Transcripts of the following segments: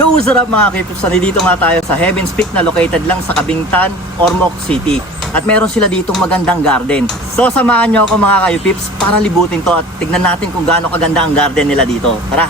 Yo, what's up mga Kipips? Nandito nga tayo sa Heaven's Peak na located lang sa Kabingtan, Ormoc City. At meron sila ditong magandang garden. So samahan nyo ako mga Kipips para libutin to at tignan natin kung gaano kaganda ang garden nila dito. Tara!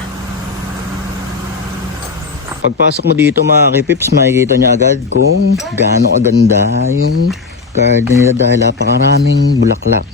Pagpasok mo dito mga Kipips, makikita nyo agad kung gaano kaganda yung garden nila dahil napakaraming bulaklak.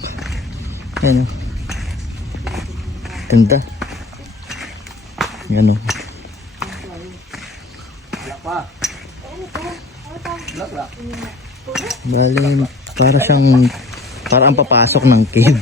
Ayan o. Ganda. Yan o. Bale, para ang papasok ng cave.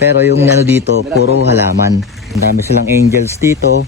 Pero yung ano dito, puro halaman. Ang dami silang angels dito.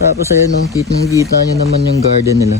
Tapos ayun, kita nyo naman yung garden nila.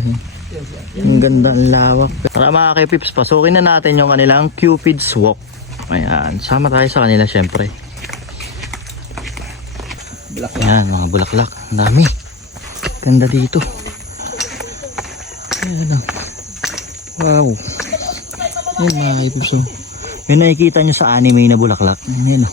Ang ganda, ang lawak. Tara mga Kipips, pasukin na natin yung kanilang Cupid's Walk. Ayan, sama tayo sa kanila syempre. Ayan, mga bulaklak. Ang dami. Ganda dito. Ayan o. Wow. Ayan mga Kipips. Yung nakikita nyo sa anime na bulaklak. Ayan o.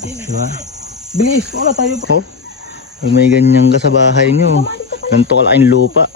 Diba? Bilis, wala tayo. Oh, may ganyan ka sa bahay nyo. Ganito kalaking lupa.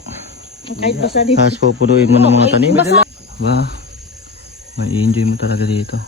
Kahit basa dito. Tapos pupunuin mo ng mga tanim. Ba, may enjoy mo talaga dito.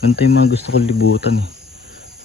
Ganito yung mga gusto kong libutan eh.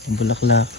Ang bulaklak.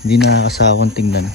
Hindi nakakasawang tingnan.